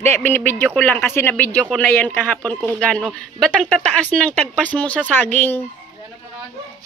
De, binibidyo ko lang kasi nabidyo ko na yan kahapon kung gano. Ba't ang tataas ng tagpas mo sa saging?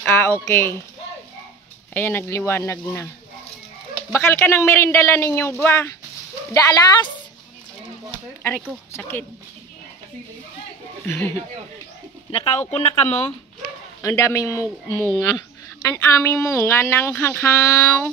Ah, okay. Ayan, nagliwanag na. Bakal ka ng merindala ninyong dua. Daalas! Aray ko, sakit. Nakauko na ka mo. Ang daming munga. Ang aming munga ng hanghaw.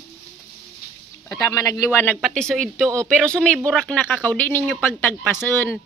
Tama, nagliwanag pati so ito oh. Pero sumiburak na kakao, di ninyo pagtagpason.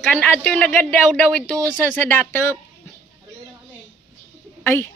Kan ato yung nagadaw daw ito sa datop. Ay,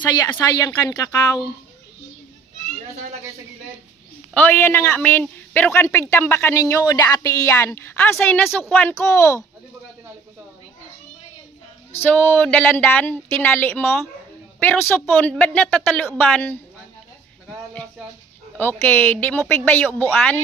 sayang kan kakao. Oh, yan na nga min. Pero kan pigtambakan ninyo o daati iyan. Asay nasukwan ko. So, dalandan, tinali mo. Pero supon, bad na tataluban? Okay, di mo pigbayo buan?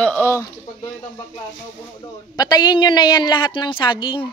Oo. Patayin nyo na yan lahat ng saging.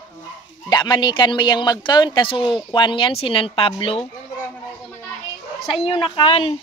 Da manikan mo yung magkaun, taso kwan yan, sinan Pablo. Sa inyo na kan?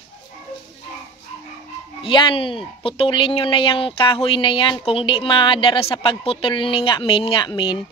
Yan, putulin nyo na yung kahoy na yan. Kung di madara sa pagputol ni ngamin.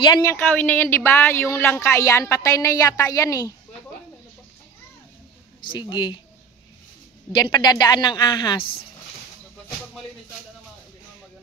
Yan yung kahoy na yan, di ba? Yung langka yan, patay na yata yan eh. Sige. Diyan pa dadaan ng ahas.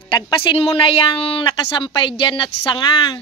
Tagpasin mo na yung nakasampay dyan at sanga.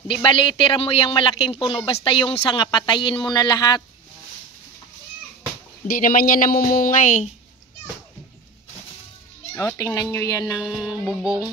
Di bali itira mo yung malaking puno. Basta yung sanga, patayin mo na lahat. Di naman yan namumungay. O, tingnan nyo yan ng bubong.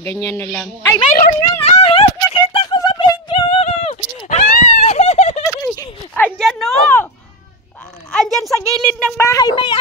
Ganyan na lang. Ay, mayroon yung ahas! Nakita ko sa video! Ay! Andyan o! Andyan sa gilid ng bahay may